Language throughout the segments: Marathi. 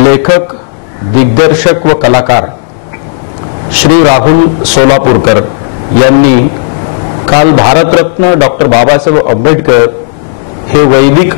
लेखक, दिग्दर्शक व कलाकार श्री राहुल सोलापूरकर यांनी काल भारतरत्न डॉक्टर बाबासाहेब आंबेडकर हे वैदिक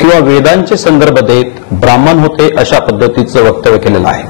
किंवा वेदांचे संदर्भ देत ब्राह्मण होते अशा पद्धतीचं वक्तव्य केलेलं आहे।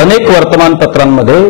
अनेक वर्तमानपत्रांमध्ये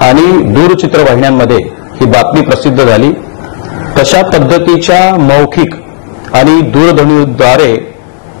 आणि दूरचित्रवाहिन्यांमध्ये ही बातमी प्रसिद्ध झाली। तशा पद्धतीच्या मौखिक आणि दूरध्वनीद्वारे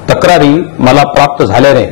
तक्रारी मला प्राप्त झाल्याने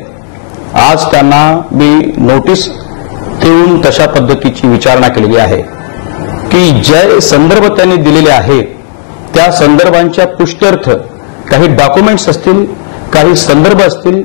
आज त्यांना मी नोटीस देऊन तशा पद्धतीची विचारणा केलेली आहे की जे संदर्भ त्यांनी दिलेले आहे त्या संदर्भांच्या पुष्ट्यर्थ काही डॉक्युमेंट्स असतील, काही संदर्भ असतील,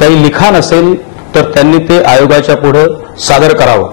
काही लिखाण असेल तर त्यांनी ते आयोगाच्या पुढे सादर करावं।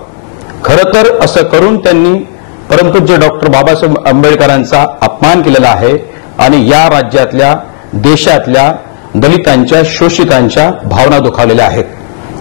खरं तर असं करून त्यांनी परमपूज्य डॉक्टर बाबासाहेब आंबेडकरांचा अपमान केलेला आहे आणि या राज्यातल्या, देशातल्या दलितांच्या, शोषितांच्या भावना दुखावलेल्या आहेत।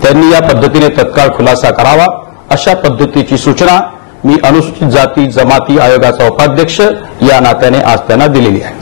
त्यांनी या पद्धतीने तत्काळ खुलासा करावा अशा पद्धतीची सूचना मी अनुसूचित जाती जमाती आयोगाचा उपाध्यक्ष या नात्याने आज त्यांना दिलेली आहे।